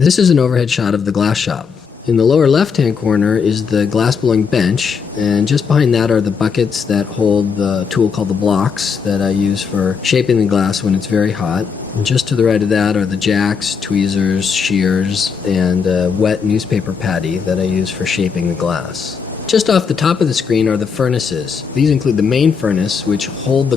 This is an overhead shot of the glass shop. In the lower left-hand corner is the glassblowing bench, and just behind that are the buckets that hold the tool called the blocks that I use for shaping the glass when it's very hot. And just to the right of that are the jacks, tweezers, shears, and a wet newspaper patty that I use for shaping the glass. Just off the top of the screen are the furnaces. These include the main furnace, which hold the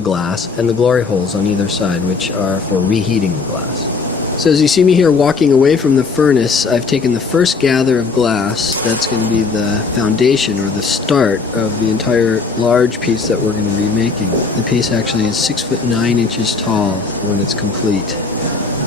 glass, and the glory holes on either side, which are for reheating the glass. So as you see me here walking away from the furnace, I've taken the first gather of glass. That's going to be the foundation or the start of the entire large piece that we're going to be making. The piece actually is 6 foot 9 inches tall when it's complete.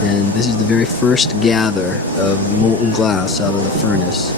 And this is the very first gather of molten glass out of the furnace.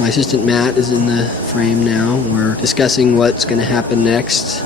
My assistant Matt is in the frame now. We're discussing what's going to happen next.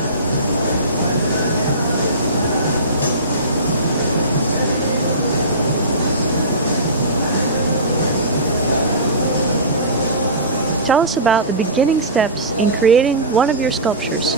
Tell us about the beginning steps in creating one of your sculptures.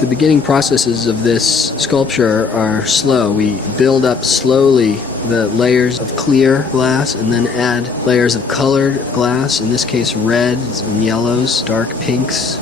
The beginning processes of this sculpture are slow. We build up slowly the layers of clear glass and then add layers of colored glass, in this case reds and yellows, dark pinks.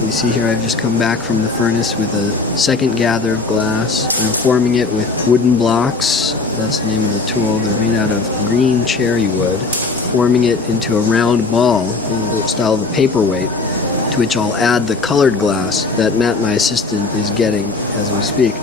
You see here I've just come back from the furnace with a second gather of glass. I'm forming it with wooden blocks. That's the name of the tool. They're made out of green cherry wood. Forming it into a round ball in the style of a paperweight, to which I'll add the colored glass that Matt, my assistant, is getting as we speak.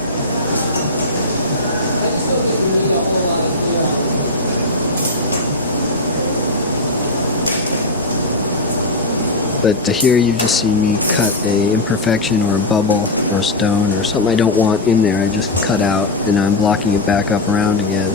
But here you've just seen me cut a imperfection or a bubble or a stone or something I don't want in there. I just cut out and I'm blocking it back up around again.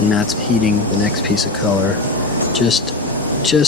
And that's heating the next piece of color just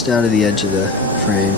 out of the edge of the frame.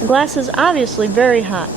The glass is obviously very hot,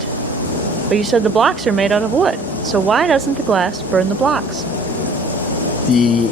but you said the blocks are made out of wood, so why doesn't the glass burn the blocks? The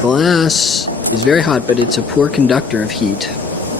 glass is very hot, but it's a poor conductor of heat.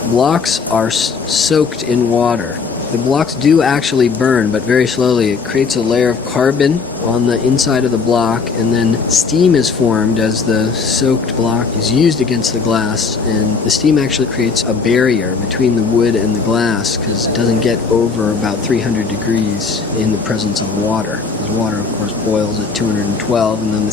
Blocks are soaked in water. The blocks do actually burn, but very slowly. It creates a layer of carbon on the inside of the block, and then steam is formed as the soaked block is used against the glass, and the steam actually creates a barrier between the wood and the glass because it doesn't get over about 300 degrees in the presence of water. Because water, of course, boils at 212, and then the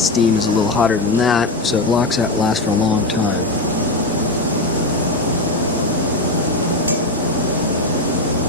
steam is a little hotter than that, so blocks that last for a long time.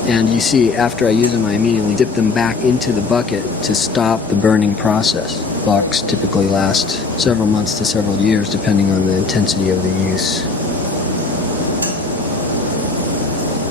And you see, after I use them, I immediately dip them back into the bucket to stop the burning process. Blocks typically last several months to several years, depending on the intensity of the use.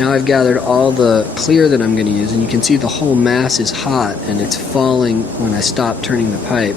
Now I've gathered all the clear that I'm going to use, and you can see the whole mass is hot, and it's falling when I stop turning the pipe.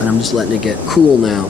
And I'm just letting it get cool now.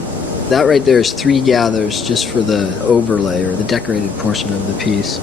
That right there is 3 gathers just for the overlay, or the decorated portion of the piece.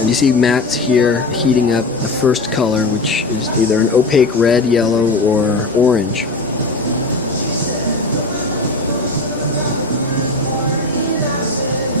And you see Matt's here heating up the first color, which is either an opaque red, yellow, or orange.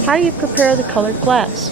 How do you prepare the colored glass?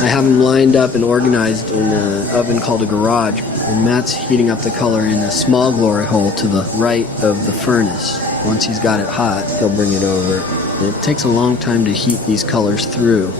I have them lined up and organized in an oven called a garage, and Matt's heating up the color in a small glory hole to the right of the furnace. Once he's got it hot, he'll bring it over. And it takes a long time to heat these colors through.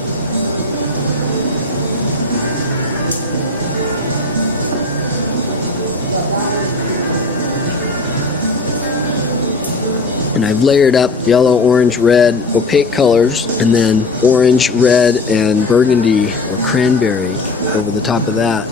And I've layered up yellow, orange, red, opaque colors, and then orange, red, and burgundy or cranberry over the top of that.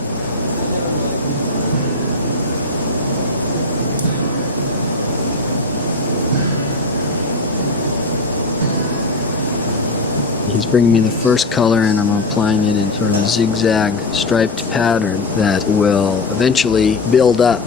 He's bringing me the first color, and I'm applying it in sort of a zigzag striped pattern that will eventually build up.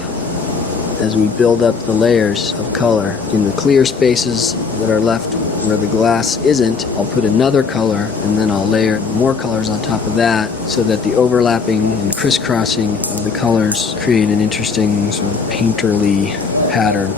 as we build up the layers of color. In the clear spaces that are left where the glass isn't, I'll put another color and then I'll layer more colors on top of that so that the overlapping and crisscrossing of the colors create an interesting sort of painterly pattern.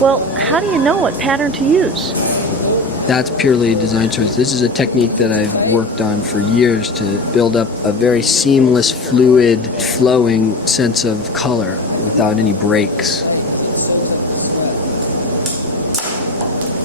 Well, how do you know what pattern to use? That's purely a design choice. This is a technique that I've worked on for years to build up a very seamless, fluid, flowing sense of color without any breaks.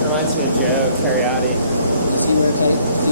Reminds me of Joe Cariotti.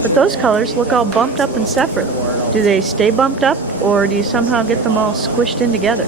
But those colors look all bumped up and separate. Do they stay bumped up, or do you somehow get them all squished in together?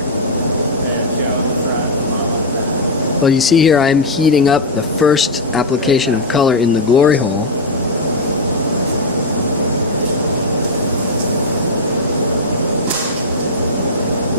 Well, you see here I'm heating up the first application of color in the glory hole.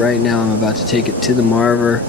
Right now I'm about to take it to the marver,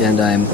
and I'm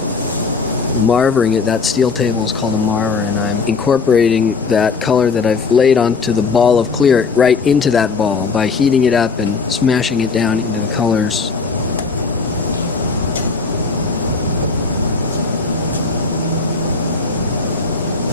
marvering it. That steel table is called a marver, and I'm incorporating that color that I've laid onto the ball of clear right into that ball by heating it up and smashing it down into the colors.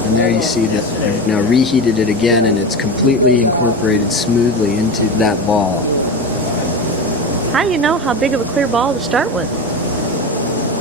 And there you see that I've now reheated it again, and it's completely incorporated smoothly into that ball. How do you know how big of a clear ball to start with?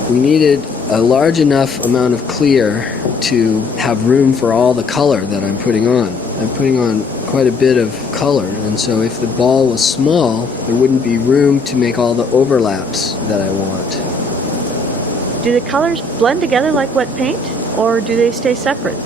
We needed a large enough amount of clear to have room for all the color that I'm putting on. I'm putting on quite a bit of color, and so if the ball was small, there wouldn't be room to make all the overlaps that I want. Do the colors blend together like wet paint, or do they stay separate?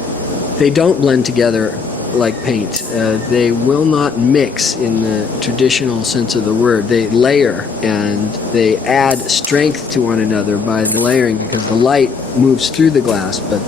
They don't blend together like paint. They will not mix in the traditional sense of the word. They layer, and they add strength to one another by the layering, because the light moves through the glass, but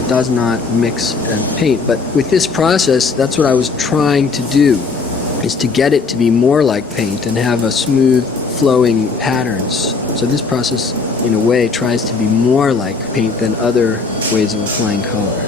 it does not mix and paint. But with this process, that's what I was trying to do, is to get it to be more like paint and have a smooth flowing patterns. So this process, in a way, tries to be more like paint than other ways of applying color.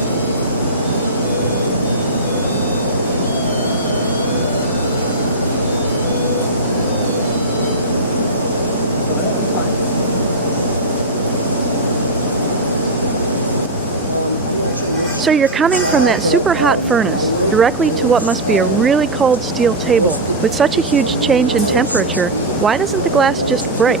So you're coming from that super hot furnace directly to what must be a really cold steel table. With such a huge change in temperature, why doesn't the glass just break?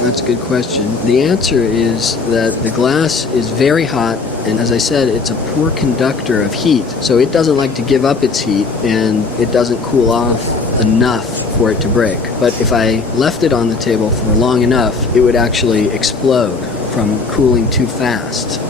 That's a good question. The answer is that the glass is very hot, and as I said, it's a poor conductor of heat. So it doesn't like to give up its heat, and it doesn't cool off enough for it to break. But if I left it on the table for long enough, it would actually explode from cooling too fast.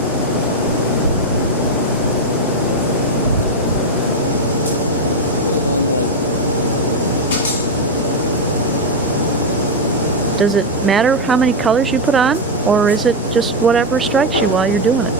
Does it matter how many colors you put on, or is it just whatever strikes you while you're doing it?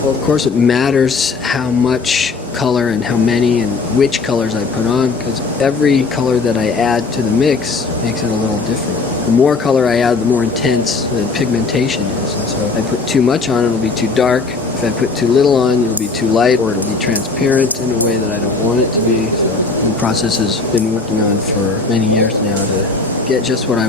Well, of course it matters how much color and how many and which colors I put on, because every color that I add to the mix makes it a little different. The more color I add, the more intense the pigmentation is. And so if I put too much on, it'll be too dark. If I put too little on, it'll be too light, or it'll be transparent in a way that I don't want it to be. So the process has been working on for many years now to get just what I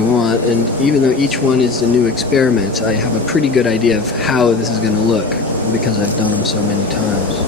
want, and even though each one is a new experiment, I have a pretty good idea of how this is going to look because I've done them so many times.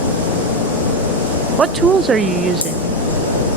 What tools are you using?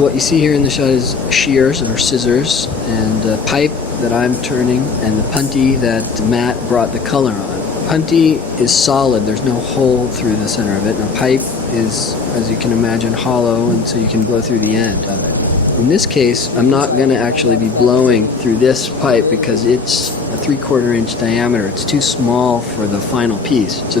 What you see here in the shot is shears or scissors, and a pipe that I'm turning, and the punty that Matt brought the color on. Punty is solid, there's no hole through the center of it, and a pipe is, as you can imagine, hollow, and so you can blow through the end of it. In this case, I'm not going to actually be blowing through this pipe because it's a 3/4 inch diameter. It's too small for the final piece. So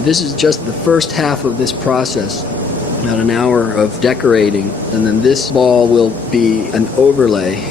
this is just the first half of this process, about an hour of decorating, and then this ball will be an overlay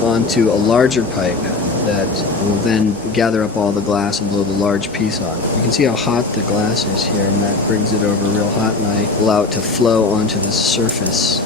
onto a larger pipe that will then gather up all the glass and blow the large piece on. You can see how hot the glass is here, and that brings it over real hot, and I allow it to flow onto the surface.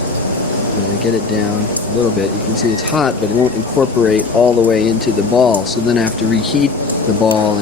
When I get it down a little bit, you can see it's hot, but it won't incorporate all the way into the ball. So then I have to reheat the ball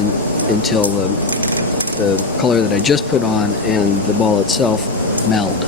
until the color that I just put on and the ball itself meld.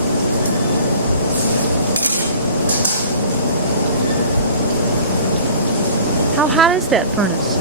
How hot is that furnace?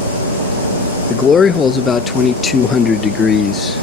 The glory hole is about 2200 degrees.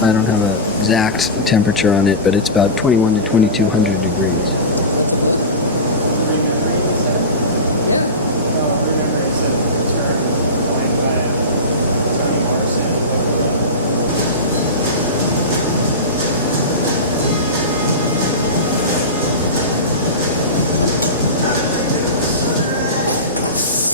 I don't have an exact temperature on it, but it's about 21 to 2200 degrees.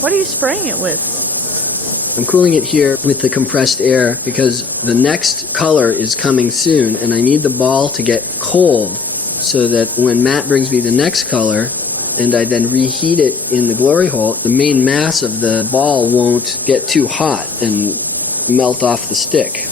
What are you spraying it with? I'm cooling it here with the compressed air because the next color is coming soon and I need the ball to get cold so that when Matt brings me the next color and I then reheat it in the glory hole, the main mass of the ball won't get too hot and melt off the stick.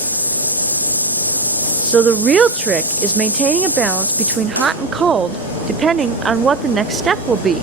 So the real trick is maintaining a balance between hot and cold depending on what the next step will be.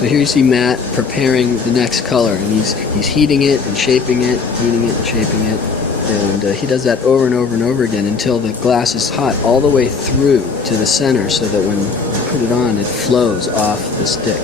So here you see Matt preparing the next color, and he's heating it and shaping it, heating it and shaping it, and he does that over and over and over again until the glass is hot all the way through to the center so that when you put it on, it flows off the stick.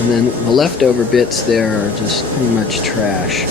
And then the leftover bits there are just pretty much trash.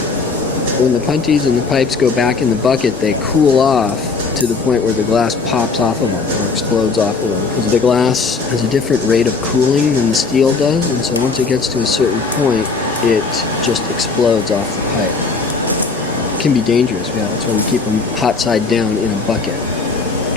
When the punties and the pipes go back in the bucket, they cool off to the point where the glass pops off of them or explodes off of them, because the glass has a different rate of cooling than the steel does, and so once it gets to a certain point, it just explodes off the pipe. It can be dangerous. Yeah, that's why we keep them hot side down in a bucket,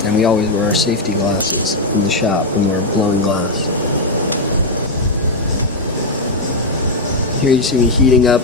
and we always wear our safety glasses in the shop when we're blowing glass. Here you see me heating up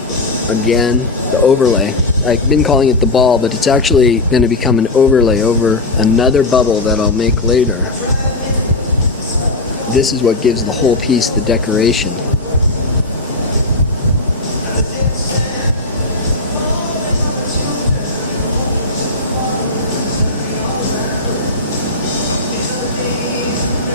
again the overlay. I've been calling it the ball, but it's actually going to become an overlay over another bubble that I'll make later. This is what gives the whole piece the decoration.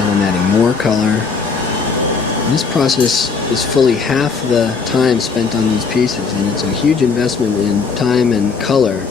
I'm adding more color. This process is fully half the time spent on these pieces, and it's a huge investment in time and color.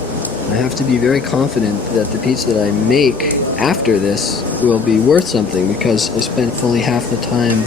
I have to be very confident that the piece that I make after this will be worth something because I spent fully half the time,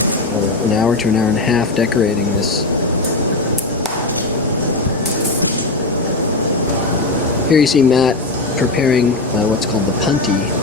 an hour to an hour and a half, decorating this. Here you see Matt preparing what's called the punty,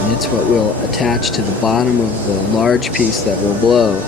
and it's what will attach to the bottom of the large piece that will blow.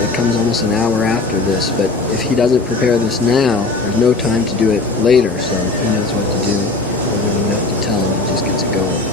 It comes almost an hour after this, but if he doesn't prepare this now, there's no time to do it later, so he knows what to do. I don't even have to tell him, he just gets it going.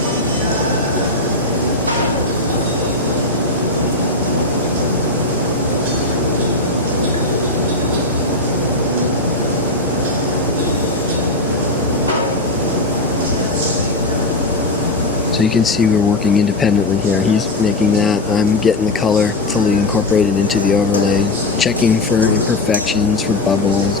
So you can see we're working independently here. He's making that. I'm getting the color fully incorporated into the overlay, checking for imperfections, for bubbles,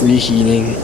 reheating.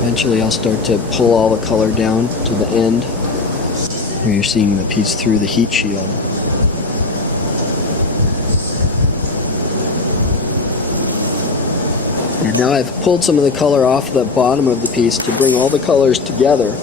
Eventually I'll start to pull all the color down to the end. Here you're seeing the piece through the heat shield. And now I've pulled some of the color off the bottom of the piece to bring all the colors together,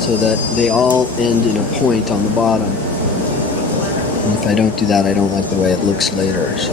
so that they all end in a point on the bottom. And if I don't do that, I don't like the way it looks later, so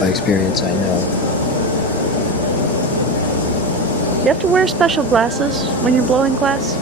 by experience I know. Do you have to wear special glasses when you're blowing glass?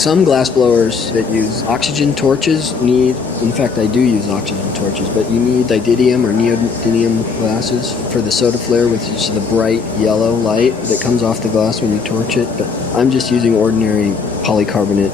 Some glass blowers that use oxygen torches need, in fact I do use oxygen torches, but you need didymium or neodymium glasses for the soda flare, which is the bright yellow light that comes off the glass when you torch it. But I'm just using ordinary polycarbonate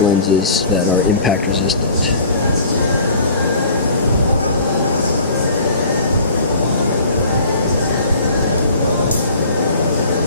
lenses that are impact resistant.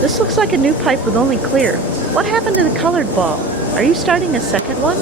This looks like a new pipe with only clear. What happened to the colored ball? Are you starting a second one?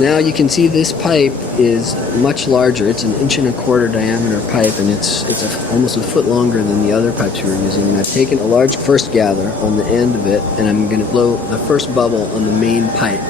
Now you can see this pipe is much larger. It's an 1.25 inch diameter pipe, and it's almost a foot longer than the other pipes we were using. And I've taken a large first gather on the end of it, and I'm going to blow the first bubble on the main pipe.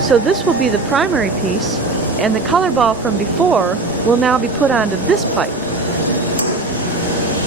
So this will be the primary piece, and the color ball from before will now be put onto this pipe.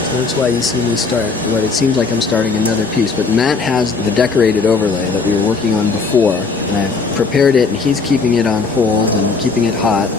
So that's why you see me start what it seems like I'm starting another piece. But Matt has the decorated overlay that we were working on before, and I've prepared it, and he's keeping it on hold and keeping it hot.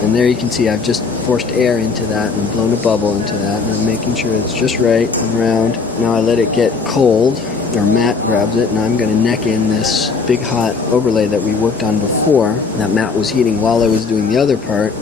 And there you can see I've just forced air into that and blown a bubble into that, and I'm making sure it's just right and round. Now I let it get cold, or Matt grabs it, and I'm going to neck in this big hot overlay that we worked on before, that Matt was heating while I was doing the other part,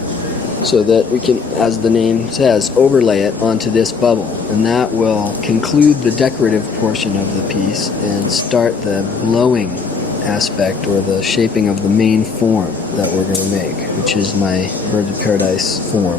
so that we can, as the name says, overlay it onto this bubble. And that will conclude the decorative portion of the piece and start the blowing aspect, or the shaping of the main form that we're going to make, which is my Birds of Paradise form.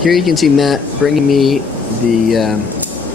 Here you can see Matt bringing me the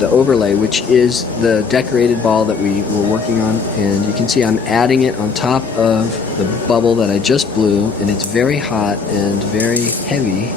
overlay, which is the decorated ball that we were working on, and you can see I'm adding it on top of the bubble that I just blew, and it's very hot and very heavy.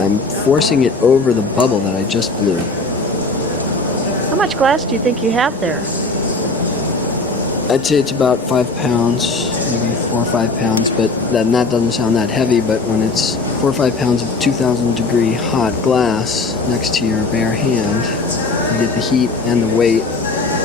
I'm forcing it over the bubble that I just blew. How much glass do you think you have there? I'd say it's about 5 pounds, maybe 4 or 5 pounds, but that doesn't sound that heavy, but when it's 4 or 5 pounds of 2,000 degree hot glass next to your bare hand, you get the heat and the weight.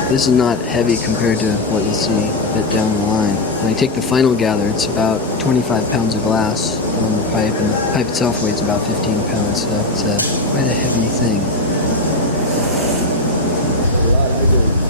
This is not heavy compared to what you'll see a bit down the line. When I take the final gather, it's about 25 pounds of glass on the pipe, and the pipe itself weighs about 15 pounds, so it's quite a heavy thing.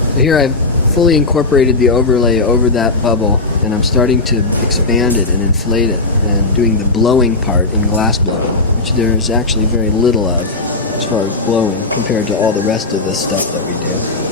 So here I've fully incorporated the overlay over that bubble, and I'm starting to expand it and inflate it, and doing the blowing part in glass blowing, which there is actually very little of as far as blowing compared to all the rest of the stuff that we do.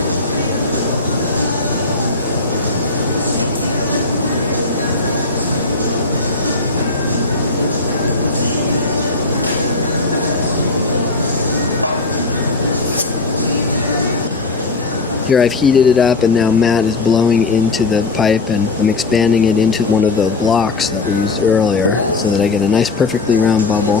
Here I've heated it up, and now Matt is blowing into the pipe, and I'm expanding it into one of the blocks that we used earlier so that I get a nice perfectly round bubble.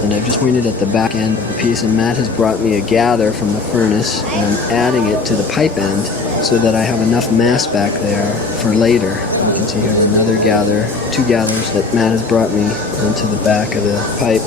And I've just pointed at the back end of the piece, and Matt has brought me a gather from the furnace, and I'm adding it to the pipe end so that I have enough mass back there for later. You can see here's another gather, 2 gathers that Matt has brought me into the back of the pipe.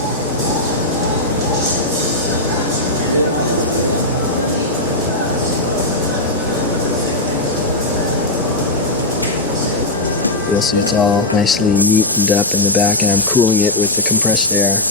You'll see it's all nicely neatened up in the back, and I'm cooling it with the compressed air.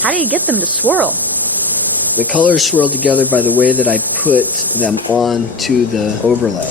How do you get them to swirl? The colors swirl together by the way that I put them onto the overlay.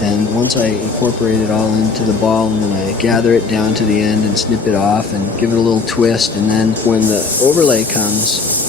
And once I incorporate it all into the ball, and then I gather it down to the end and snip it off and give it a little twist, and then when the overlay comes,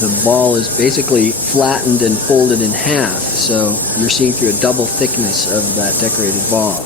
the ball is basically flattened and folded in half, so you're seeing through a double thickness of that decorated ball.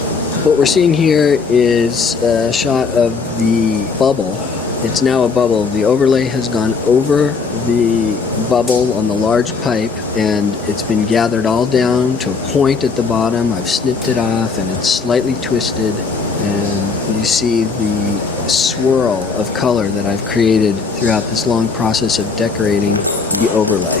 What we're seeing here is a shot of the bubble. It's now a bubble. The overlay has gone over the bubble on the large pipe, and it's been gathered all down to a point at the bottom. I've snipped it off, and it's slightly twisted, and you see the swirl of color that I've created throughout this long process of decorating the overlay.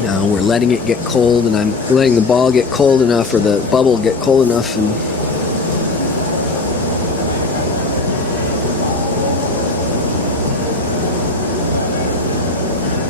Now we're letting it get cold, and I'm letting the ball get cold enough, or the bubble get cold enough, and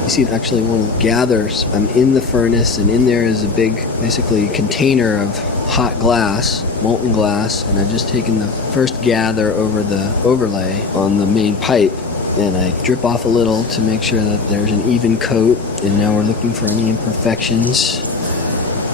you see actually one of the gathers. I'm in the furnace, and in there is a big, basically, container of hot glass, molten glass, and I've just taken the first gather over the overlay on the main pipe, and I drip off a little to make sure that there's an even coat, and now we're looking for any imperfections,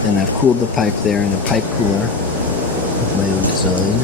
and I've cooled the pipe there in a pipe cooler with my own design.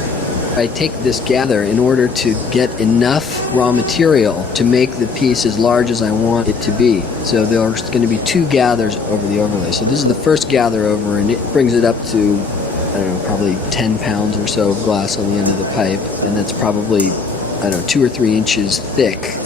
I take this gather in order to get enough raw material to make the piece as large as I want it to be. So there's going to be 2 gathers over the overlay. So this is the first gather over, and it brings it up to, I don't know, probably 10 pounds or so of glass on the end of the pipe, and that's probably, I don't know, 2 or 3 inches thick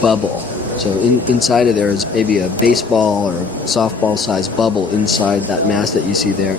bubble. So inside of there is maybe a baseball or a softball sized bubble inside that mass that you see there.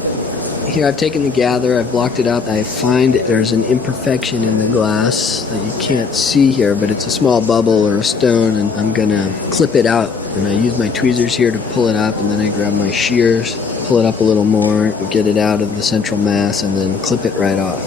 Here I've taken the gather, I've blocked it out. I find there's an imperfection in the glass that you can't see here, but it's a small bubble or a stone, and I'm gonna clip it out. And I use my tweezers here to pull it up, and then I grab my shears, pull it up a little more, get it out of the central mass, and then clip it right off.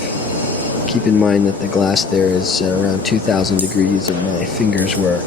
Keep in mind that the glass there is around 2,000 degrees, and my fingers were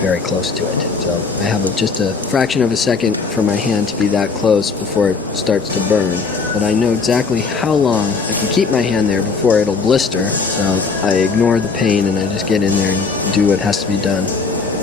very close to it. So I have just a fraction of a second for my hand to be that close before it starts to burn. But I know exactly how long I can keep my hand there before it'll blister. So I ignore the pain and I just get in there and do what has to be done.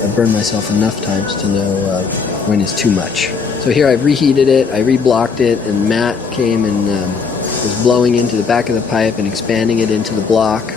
I've burned myself enough times to know when it's too much. So here I've reheated it, I reblocked it, and Matt came and was blowing into the back of the pipe and expanding it into the block.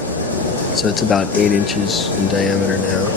So it's about 8 inches in diameter now.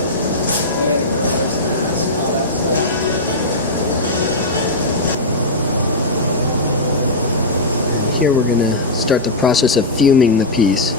Here we're going to start the process of fuming the piece.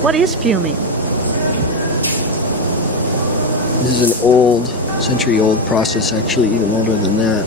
What is fuming? This is an old, century-old process, actually even older than that.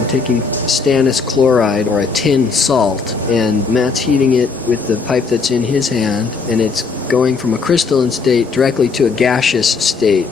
I'm taking stannous chloride, or a tin salt, and Matt's heating it with the pipe that's in his hand, and it's going from a crystalline state directly to a gaseous state.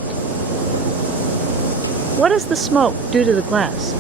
What does the smoke do to the glass?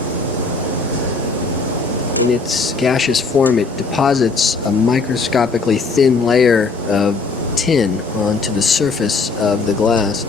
In its gaseous form, it deposits a microscopically thin layer of tin onto the surface of the glass.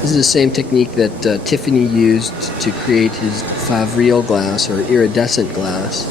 This is the same technique that Tiffany used to create his Favreal glass, or iridescent glass.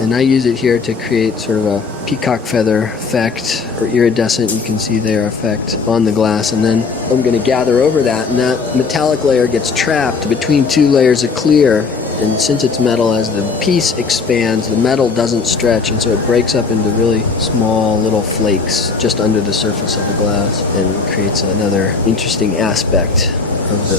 And I use it here to create sort of a peacock feather effect, or iridescent, you can see there, effect on the glass. And then I'm going to gather over that, and that metallic layer gets trapped between 2 layers of clear. And since it's metal, as the piece expands, the metal doesn't stretch, and so it breaks up into really small little flakes just under the surface of the glass, and creates another interesting aspect of the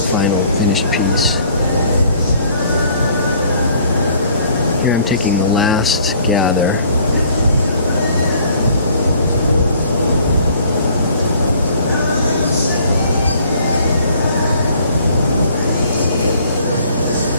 final finished piece. Here I'm taking the last gather.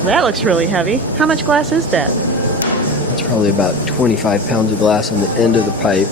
That looks really heavy. How much glass is that? It's probably about 25 pounds of glass on the end of the pipe.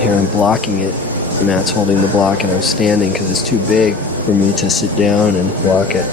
Here I'm blocking it. Matt's holding the block and I'm standing because it's too big for me to sit down and block it.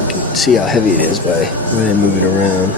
You can see how heavy it is by when I move it around.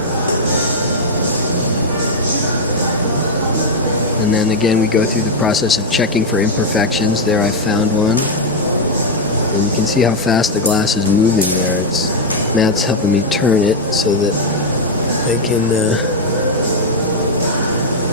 And then again we go through the process of checking for imperfections. There I found one. And you can see how fast the glass is moving there. Matt's helping me turn it so that I can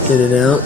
get it out.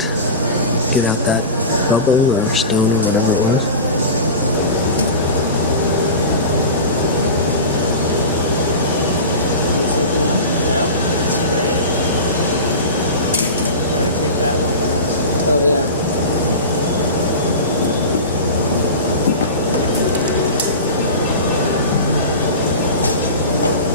Get out that bubble or stone or whatever it was.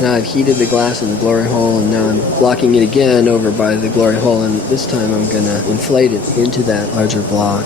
Now I've heated the glass in the glory hole, and now I'm blocking it again over by the glory hole, and this time I'm going to inflate it into that larger block.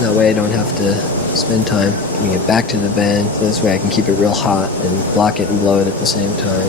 That way I don't have to spend time getting it back to the bed. So this way I can keep it real hot and block it and blow it at the same time.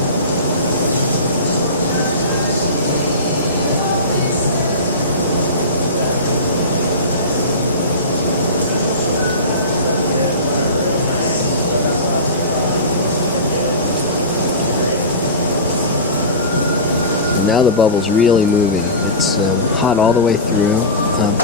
And now the bubble's really moving. It's hot all the way through.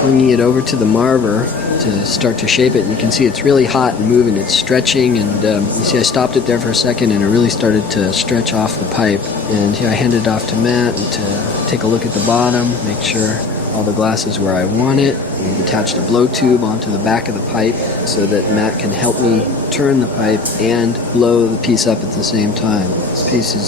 Bringing it over to the marver to start to shape it, and you can see it's really hot and moving. It's stretching, and you see I stopped it there for a second, and it really started to stretch off the pipe. And here I handed it off to Matt and to take a look at the bottom, make sure all the glass is where I want it. We've attached a blow tube onto the back of the pipe so that Matt can help me turn the pipe and blow the piece up at the same time. This piece is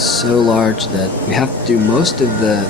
so large that we have to do most of the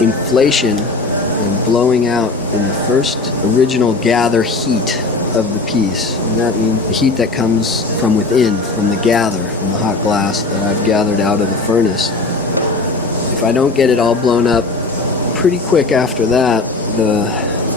inflation and blowing out in the first original gather heat of the piece. And that means the heat that comes from within, from the gather, from the hot glass that I've gathered out of the furnace. If I don't get it all blown up pretty quick after that, the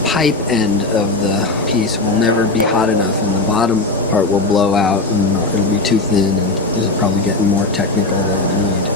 pipe end of the piece will never be hot enough, and the bottom part will blow out and it'll be too thin, and this is probably getting more technical than we need.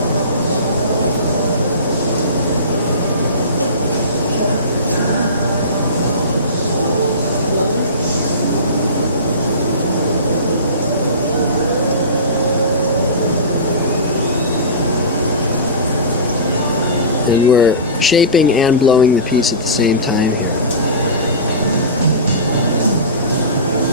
And we're shaping and blowing the piece at the same time here.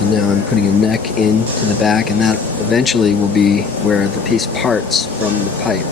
And now I'm putting a neck into the back, and that eventually will be where the piece parts from the pipe.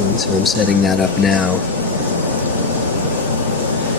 And so I'm setting that up now.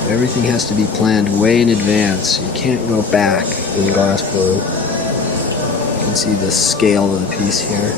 Everything has to be planned way in advance. You can't go back in glassblowing. You can see the scale of the piece here.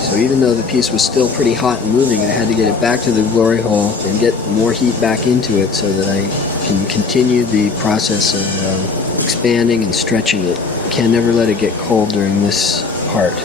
So even though the piece was still pretty hot and moving, I had to get it back to the glory hole and get more heat back into it so that I can continue the process of expanding and stretching it. You can never let it get cold during this part.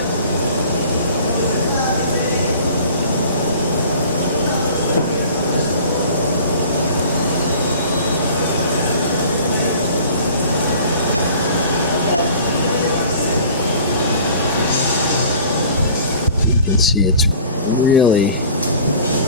You can see it's really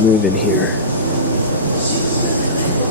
moving here.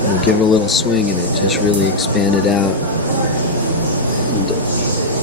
And give it a little swing and it just really expanded out. And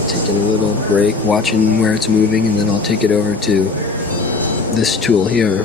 taking a little break, watching where it's moving, and then I'll take it over to this tool here,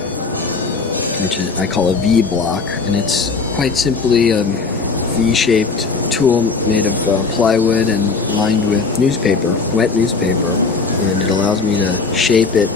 which I call a V block, and it's quite simply a V-shaped tool made of plywood and lined with newspaper, wet newspaper, and it allows me to shape it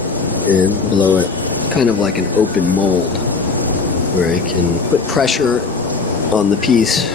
and blow it kind of like an open mold where I can put pressure on the piece.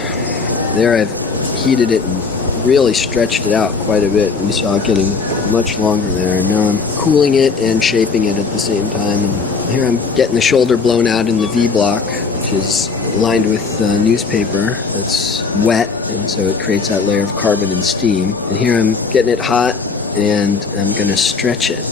There I've heated it and really stretched it out quite a bit. You saw it getting much longer there, and now I'm cooling it and shaping it at the same time. And here I'm getting the shoulder blown out in the V block, which is lined with newspaper that's wet, and so it creates that layer of carbon and steam. And here I'm getting it hot and I'm going to stretch it.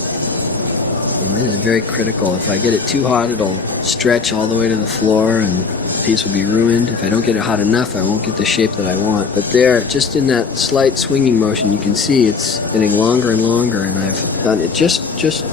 And this is very critical. If I get it too hot, it'll stretch all the way to the floor and the piece will be ruined. If I don't get it hot enough, I won't get the shape that I want. But there, just in that slight swinging motion, you can see it's getting longer and longer, and I've done it just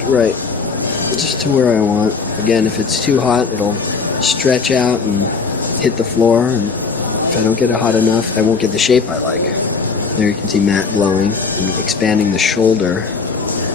right, just to where I want. Again, if it's too hot, it'll stretch out and hit the floor, and if I don't get it hot enough, I won't get the shape I like. There you can see Matt blowing and expanding the shoulder.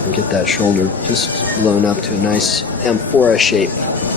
And get that shoulder just blown up to a nice amphora shape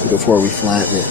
before we flatten it.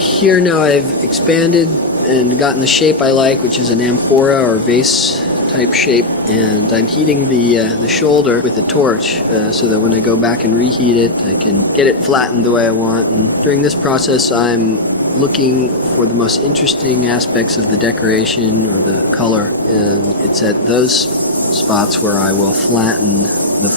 Here now I've expanded and gotten the shape I like, which is an amphora or vase type shape, and I'm heating the shoulder with a torch so that when I go back and reheat it, I can get it flattened the way I want. And during this process, I'm looking for the most interesting aspects of the decoration or the color, and it's at those spots where I will flatten the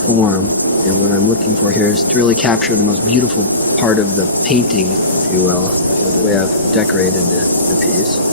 form. And what I'm looking for here is to really capture the most beautiful part of the painting, if you will, or the way I've decorated the piece.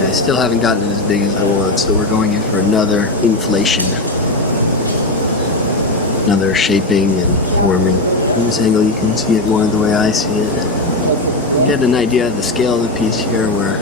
I still haven't gotten it as big as I want, so we're going in for another inflation. another shaping and forming. From this angle you can see it more the way I see it. You get an idea of the scale of the piece here where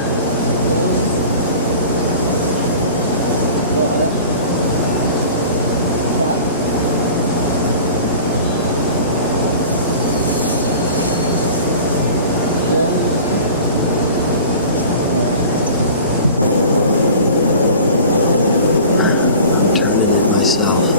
I'm turning it myself.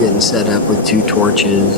Getting set up with 2 torches.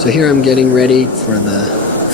So here I'm getting ready for the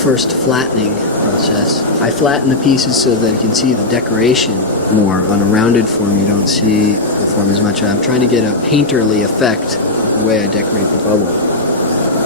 first flattening process. I flatten the pieces so that you can see the decoration more. On a rounded form you don't see the form as much. I'm trying to get a painterly effect the way I decorate the bubble.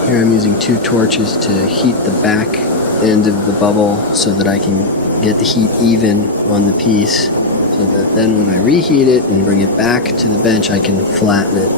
Here I'm using 2 torches to heat the back end of the bubble so that I can get the heat even on the piece, so that then when I reheat it and bring it back to the bench I can flatten it.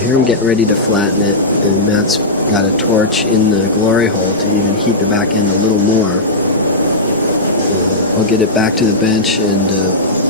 Here I'm getting ready to flatten it, and Matt's got a torch in the glory hole to even heat the back end a little more. I'll get it back to the bench, and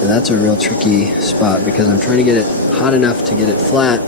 that's a real tricky spot because I'm trying to get it hot enough to get it flat,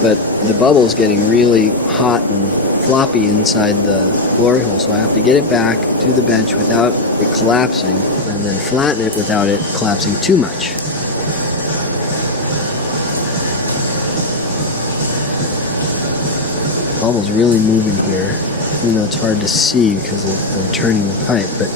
but the bubble's getting really hot and floppy inside the glory hole, so I have to get it back to the bench without it collapsing, and then flatten it without it collapsing too much. Bubble's really moving here, even though it's hard to see because I'm turning the pipe, but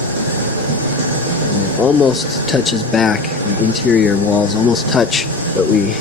it almost touches back. The interior walls almost touch, but we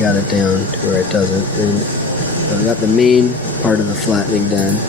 got it down to where it doesn't. And so I got the main part of the flattening done,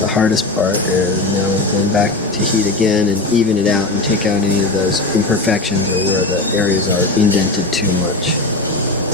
the hardest part, and now we're going back to heat again and even it out and take out any of those imperfections or where the areas are indented too much.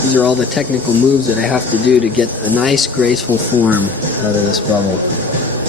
These are all the technical moves that I have to do to get a nice, graceful form out of this bubble.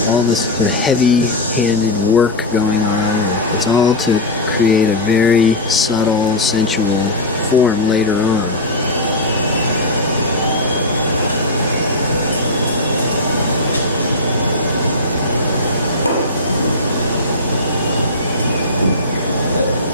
All this sort of heavy-handed work going on. It's all to create a very subtle, sensual form later on.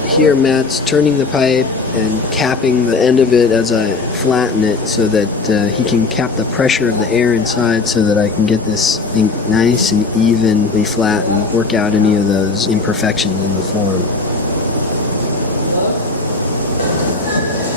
Here Matt's turning the pipe and capping the end of it as I flatten it so that he can cap the pressure of the air inside so that I can get this thing nice and evenly flat and work out any of those imperfections in the form.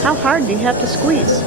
How hard do you have to squeeze?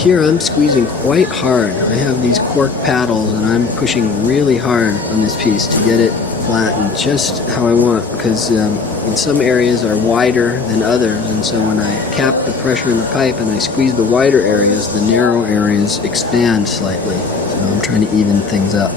Here I'm squeezing quite hard. I have these cork paddles and I'm pushing really hard on this piece to get it flattened just how I want, because in some areas are wider than others, and so when I cap the pressure in the pipe and I squeeze the wider areas, the narrow areas expand slightly. So I'm trying to even things up.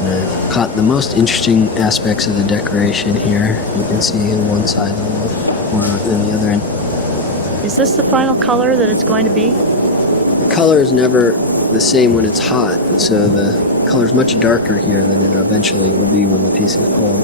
And I've caught the most interesting aspects of the decoration here. You can see on one side a little more than the other end. Is this the final color that it's going to be? The color is never the same when it's hot, so the color is much darker here than it eventually will be when the piece is cold.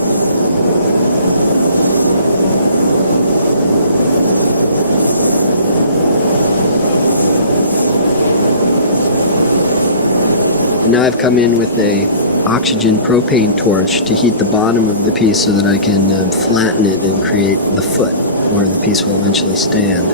And now I've come in with a oxygen propane torch to heat the bottom of the piece so that I can flatten it and create the foot where the piece will eventually stand.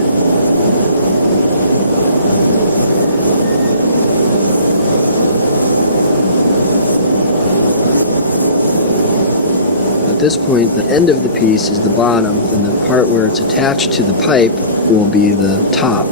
At this point, the end of the piece is the bottom, and the part where it's attached to the pipe will be the top.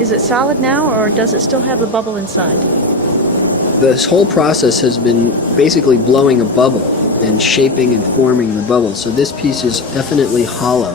Is it solid now, or does it still have the bubble inside? This whole process has been basically blowing a bubble. and shaping and forming the bubbles. So this piece is definitely hollow.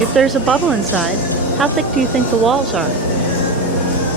If there's a bubble inside, how thick do you think the walls are?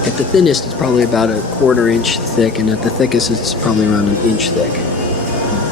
At the thinnest, it's probably about a 1/4 inch thick, and at the thickest, it's probably around 1 inch thick.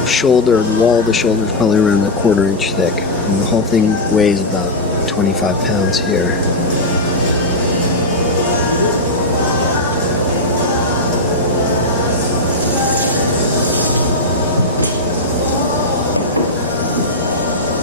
The wall of the shoulder is probably around a 1/4 inch thick, and the whole thing weighs about 25 pounds here.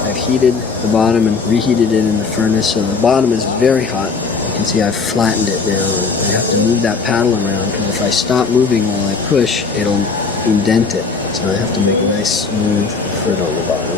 I've heated the bottom and reheated it in the furnace, so the bottom is very hot. You can see I've flattened it now, and I have to move that paddle around, because if I stop moving while I push, it'll indent it. So I have to make a nice smooth foot on the bottom.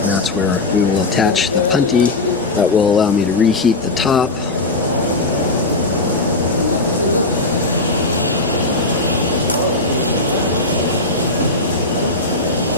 And that's where we will attach the punty. That will allow me to reheat the top.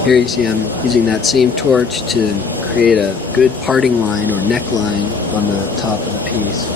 Here you see I'm using that same torch to create a good parting line or neckline on the top of the piece.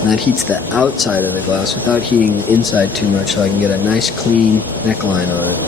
And that heats the outside of the glass without heating the inside too much, so I can get a nice clean neckline on it.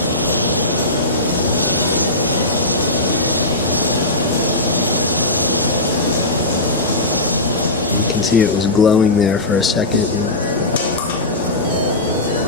You can see it was glowing there for a second.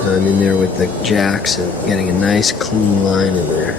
I'm in there with the jacks and getting a nice clean line in there.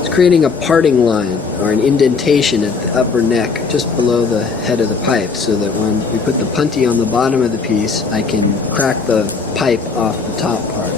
It's creating a parting line or an indentation at the upper neck just below the head of the pipe, so that when we put the punty on the bottom of the piece, I can crack the pipe off the top part.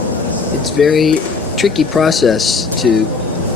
It's a very tricky process to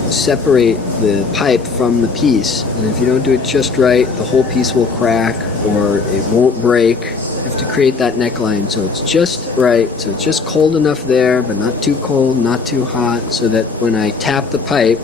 separate the pipe from the piece, and if you don't do it just right, the whole piece will crack or it won't break. You have to create that neckline so it's just right, so it's just cold enough there, but not too cold, not too hot, so that when I tap the pipe,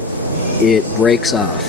it breaks off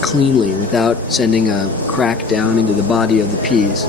cleanly without sending a crack down into the body of the piece.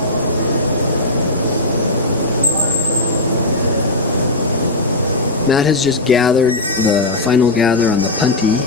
Matt has just gathered the final gather on the punty.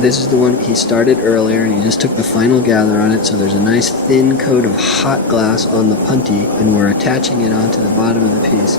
This is the one he started earlier, and he just took the final gather on it, so there's a nice thin coat of hot glass on the punty, and we're attaching it onto the bottom of the piece.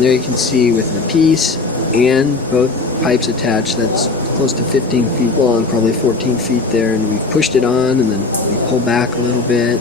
There you can see with the piece and both pipes attached, that's close to 15 feet long, probably 14 feet there, and we've pushed it on and then we pull back a little bit.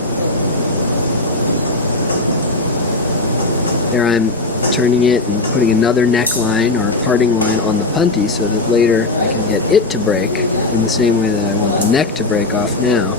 There I'm turning it and putting another neckline or parting line on the punty so that later I can get it to break in the same way that I want the neck to break off now.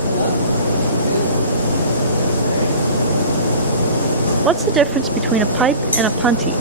What's the difference between a pipe and a punty?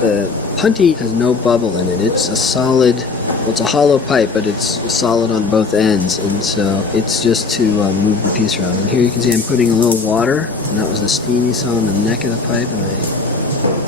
The punty has no bubble in it. It's a solid, well, it's a hollow pipe, but it's solid on both ends, and so it's just to move the piece around. And here you can see I'm putting a little water, and that was the steam you saw on the neck of the pipe, and I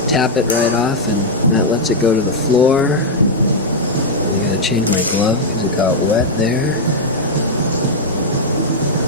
tap it right off, and that lets it go to the floor. I gotta change my glove because it got wet there.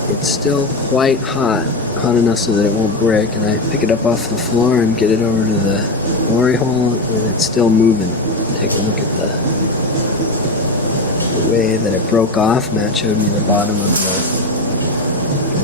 It's still quite hot enough so that it won't break, and I pick it up off the floor and get it over to the glory hole, and it's still moving. Take a look at the way that it broke off. Matt showed me the bottom of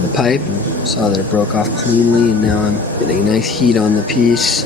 the pipe and saw that it broke off cleanly, and now I'm getting a nice heat on the piece.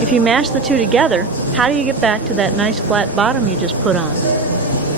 If you mash the two together, how do you get back to that nice flat bottom you just put on?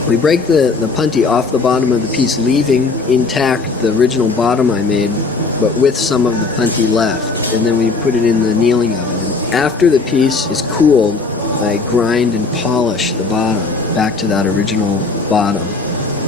We break the punty off the bottom of the piece, leaving intact the original bottom I made, but with some of the punty left, and then we put it in the annealing oven. And after the piece is cooled, I grind and polish the bottom back to that original bottom,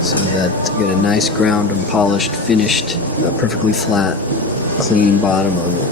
so that you get a nice ground and polished, finished, perfectly flat, clean bottom on it.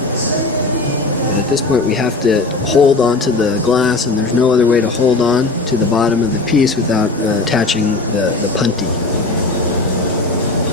But at this point we have to hold onto the glass, and there's no other way to hold on to the bottom of the piece without attaching the punty.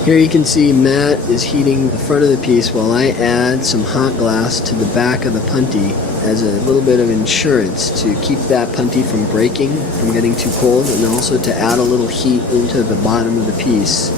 Here you can see Matt is heating the front of the piece while I add some hot glass to the back of the punty as a little bit of insurance to keep that punty from breaking, from getting too cold, and also to add a little heat into the bottom of the piece.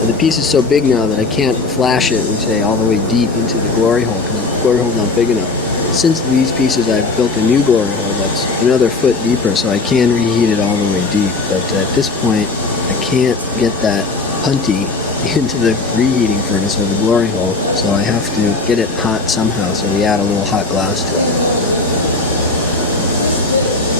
And the piece is so big now that I can't flash it, we say, all the way deep into the glory hole because the glory hole's not big enough. Since these pieces I've built a new glory hole that's another foot deeper, so I can reheat it all the way deep. But at this point I can't get that punty into the reheating furnace or the glory hole, so I have to get it hot somehow, so we add a little hot glass to it.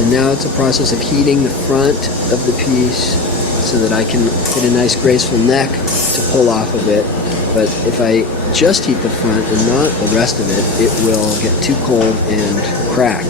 And now it's a process of heating the front of the piece so that I can get a nice graceful neck to pull off of it. But if I just heat the front and not the rest of it, it will get too cold and crack.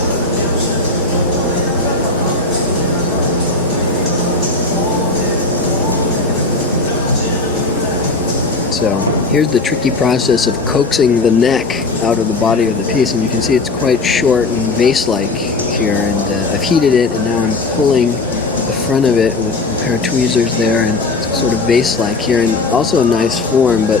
So here's the tricky process of coaxing the neck out of the body of the piece, and you can see it's quite short and vase-like here, and I've heated it, and now I'm pulling the front of it with a pair of tweezers there, and it's sort of vase-like here, and also a nice form. But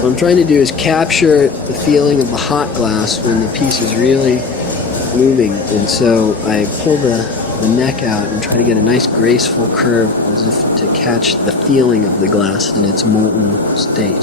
what I'm trying to do is capture the feeling of the hot glass when the piece is really moving, and so I pull the neck out and try to get a nice graceful curve as if to catch the feeling of the glass in its molten state.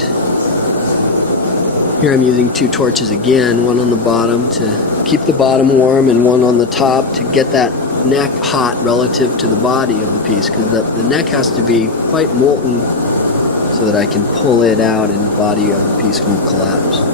Here I'm using two torches again, one on the bottom to keep the bottom warm and one on the top to get that neck hot relative to the body of the piece, because the neck has to be quite molten so that I can pull it out and the body of the piece won't collapse.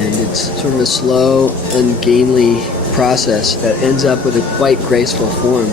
And it's sort of a slow, ungainly process that ends up with a quite graceful form.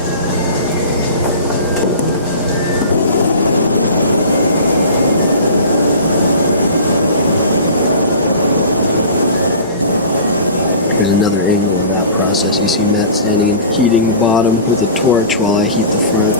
Here's another angle of that process. You see Matt standing and heating the bottom with a torch while I heat the front.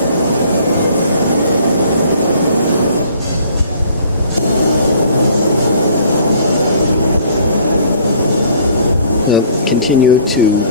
So continue to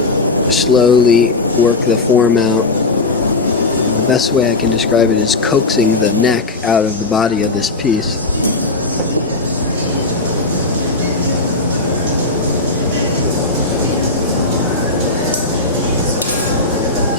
slowly work the form out. The best way I can describe it is coaxing the neck out of the body of this piece.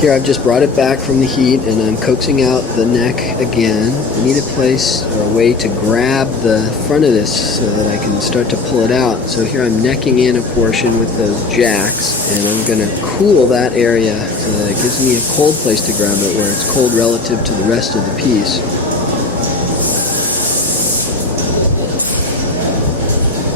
Here I've just brought it back from the heat and I'm coaxing out the neck again. I need a place or a way to grab the front of this so that I can start to pull it out. So here I'm necking in a portion with those jacks, and I'm going to cool that area so that it gives me a cold place to grab it where it's cold relative to the rest of the piece.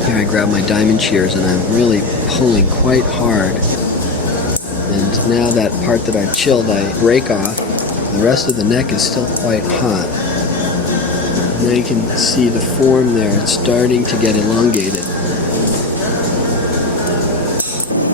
Here I grab my diamond shears and I'm really pulling quite hard. And now that part that I've chilled, I break off. The rest of the neck is still quite hot. Now you can see the form there. It's starting to get elongated.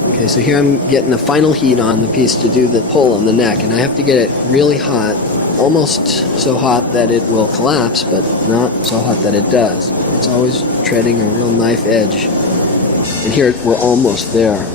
Okay, so here I'm getting the final heat on the piece to do the pull on the neck, and I have to get it really hot, almost so hot that it will collapse, but not so hot that it does. It's always treading a real knife edge. And here we're almost there.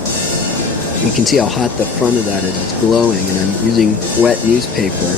You can see how hot the front of that is. It's glowing, and I'm using wet newspaper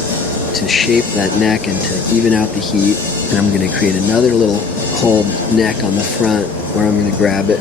to shape that neck and to even out the heat. And I'm going to create another little cold neck on the front where I'm going to grab it.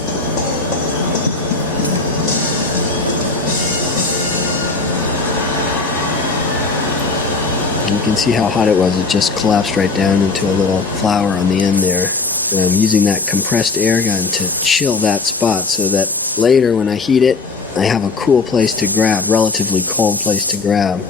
And you can see how hot it was. It just collapsed right down into a little flower on the end there. And I'm using that compressed air gun to chill that spot so that later when I heat it, I have a cool place to grab, relatively cold place to grab.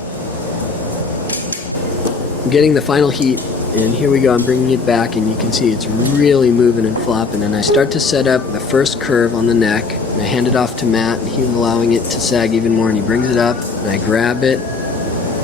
I'm getting the final heat, and here we go. I'm bringing it back, and you can see it's really moving and flopping. And I start to set up the first curve on the neck, and I hand it off to Matt, and he's allowing it to sag even more, and he brings it up, and I grab it,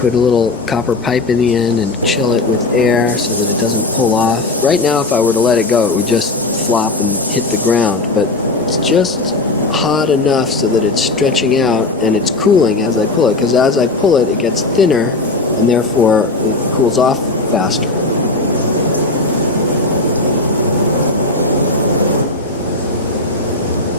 put a little copper pipe in the end, and chill it with air so that it doesn't pull off. Right now, if I were to let it go, it would just flop and hit the ground, but it's just hot enough so that it's stretching out, and it's cooling as I pull it, because as I pull it, it gets thinner, and therefore it cools off faster.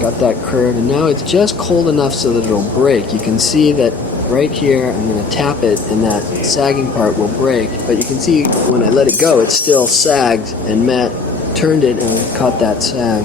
Got that curve, and now it's just cold enough so that it'll break. You can see that right here, I'm going to tap it, and that sagging part will break. But you can see when I let it go, it still sagged, and Matt turned it and caught that sag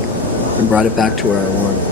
and brought it back to where I wanted it.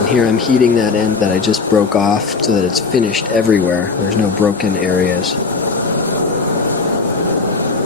And here I'm heating that end that I just broke off so that it's finished everywhere. There's no broken areas.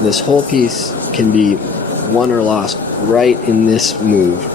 This whole piece can be won or lost right in this move.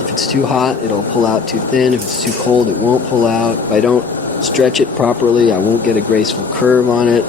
If it's too hot, it'll pull out too thin. If it's too cold, it won't pull out. If I don't stretch it properly, I won't get a graceful curve on it.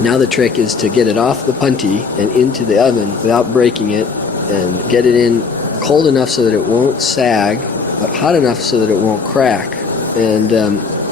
Now the trick is to get it off the punty and into the oven without breaking it, and get it in cold enough so that it won't sag, but hot enough so that it won't crack. And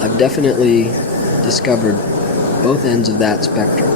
I've definitely discovered both ends of that spectrum.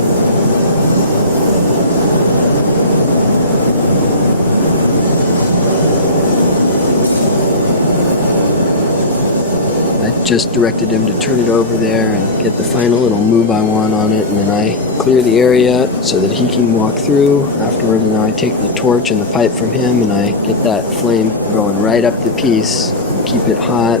Just directed him to turn it over there and get the final little move I want on it, and then I clear the area so that he can walk through. Afterwards, now I take the torch and the pipe from him, and I get that flame going right up the piece and keep it hot.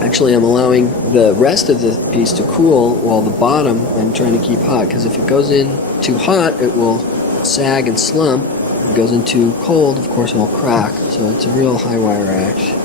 Actually, I'm allowing the rest of the piece to cool while the bottom I'm trying to keep hot, because if it goes in too hot, it will sag and slump. If it goes in too cold, of course, it will crack. So it's a real high wire act.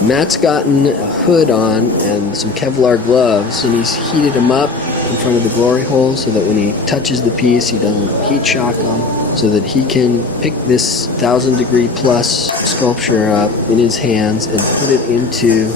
Matt's gotten a hood on and some Kevlar gloves, and he's heated them up in front of the glory hole so that when he touches the piece, he doesn't heat shock them, so that he can pick this 1,000-degree plus sculpture up in his hands and put it into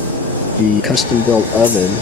the custom-built oven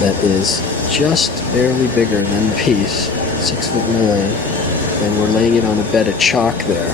that is just barely bigger than the piece, 6'9", and we're laying it on a bed of chalk there,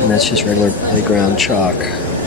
and that's just regular playground chalk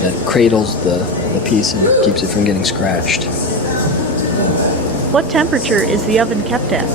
that cradles the piece and keeps it from getting scratched. What temperature is the oven kept at?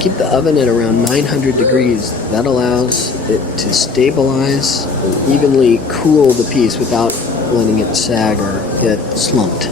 Keep the oven at around 900 degrees. That allows it to stabilize and evenly cool the piece without letting it sag or get slumped.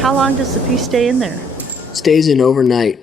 How long does the piece stay in there? It stays in overnight,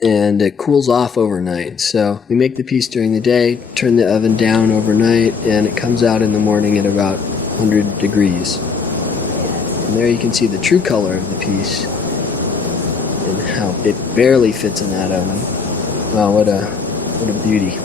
and it cools off overnight. So we make the piece during the day, turn the oven down overnight, and it comes out in the morning at about 100 degrees. And there you can see the true color of the piece and how it barely fits in that oven. Wow, what a beauty.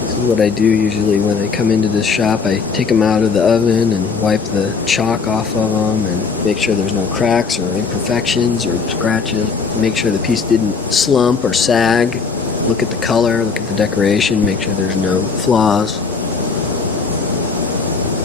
This is what I do usually when I come into this shop. I take them out of the oven and wipe the chalk off of them and make sure there's no cracks or imperfections or scratches. Make sure the piece didn't slump or sag. Look at the color, look at the decoration, make sure there's no flaws.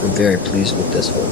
I'm very pleased with this one.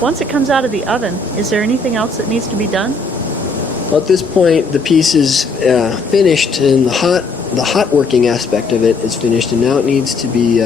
Once it comes out of the oven, is there anything else that needs to be done? Well, at this point, the piece is finished, and the hot working aspect of it is finished, and now it needs to be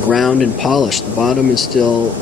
ground and polished. The bottom is still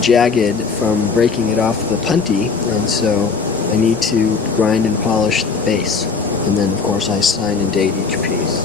jagged from breaking it off the punty, and so I need to grind and polish the base. And then, of course, I sign and date each piece.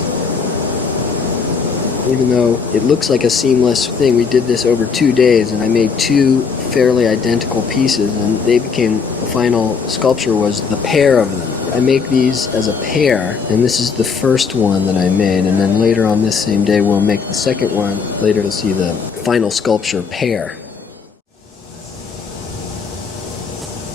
Even though it looks like a seamless thing, we did this over 2 days, and I made 2 fairly identical pieces, and they became, the final sculpture was the pair of them. I make these as a pair, and this is the first one that I made, and then later on this same day we'll make the second one. Later you'll see the final sculpture pair.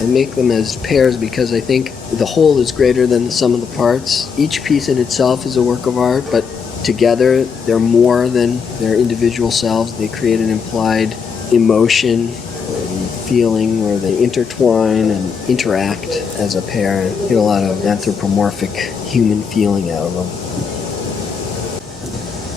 I make them as pairs because I think the whole is greater than the sum of the parts. Each piece in itself is a work of art, but together they're more than their individual selves. They create an implied emotion and feeling where they intertwine and interact as a pair, and get a lot of anthropomorphic human feeling out of them.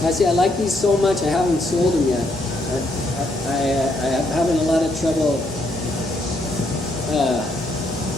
I like these so much, I haven't sold them yet. I'm having a lot of trouble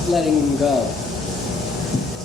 letting them go.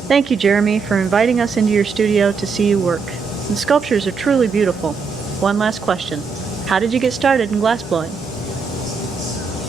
Thank you, Jeremy, for inviting us into your studio to see you work. The sculptures are truly beautiful. One last question. How did you get started in glassblowing?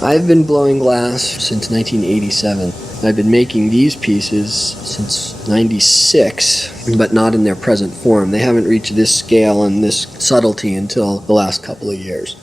I've been blowing glass since 1987. I've been making these pieces since 96, but not in their present form. They haven't reached this scale and this subtlety until the last couple of years.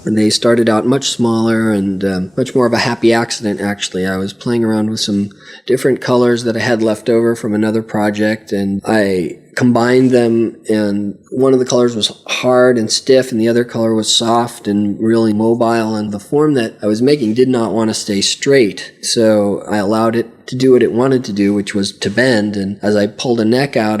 And they started out much smaller and much more of a happy accident, actually. I was playing around with some different colors that I had left over from another project, and I combined them, and one of the colors was hard and stiff, and the other color was soft and really mobile, and the form that I was making did not want to stay straight, so I allowed it to do what it wanted to do, which was to bend, and as I pulled a neck out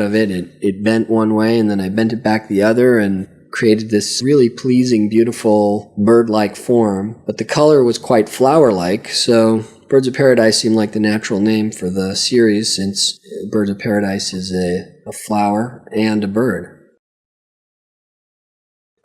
of it, it bent one way, and then I bent it back the other, and created this really pleasing, beautiful bird-like form. But the color was quite flower-like, so Birds of Paradise seemed like the natural name for the series, since Birds of Paradise is a flower and a bird.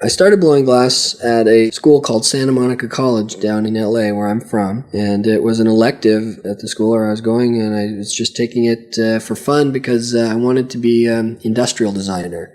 I started blowing glass at a school called Santa Monica College down in LA, where I'm from, and it was an elective at the school where I was going, and I was just taking it for fun because I wanted to be an industrial designer.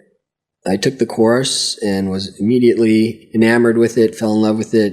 I took the course and was immediately enamored with it, fell in love with it,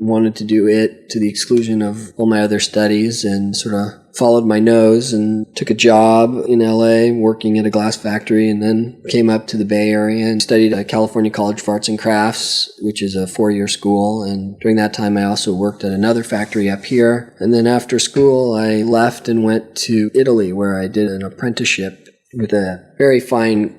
wanted to do it to the exclusion of all my other studies, and sort of followed my nose and took a job in LA working at a glass factory, and then came up to the Bay Area and studied at California College of Arts and Crafts, which is a 4-year school. And during that time I also worked at another factory up here. And then after school I left and went to Italy, where I did an apprenticeship with a very fine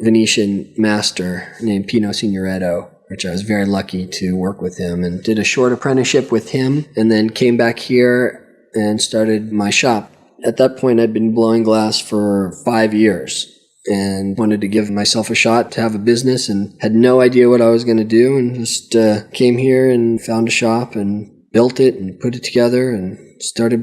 Venetian master named Pino Signoretto, which I was very lucky to work with him, and did a short apprenticeship with him, and then came back here and started my shop. At that point, I'd been blowing glass for 5 years and wanted to give myself a shot to have a business, and had no idea what I was going to do, and just came here and found a shop and built it and put it together and started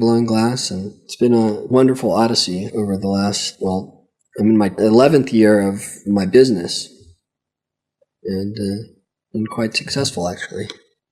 blowing glass. And it's been a wonderful odyssey over the last, I'm in my 11th year of my business, and been quite successful, actually.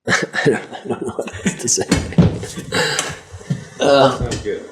I don't know what else to say. Sounds good.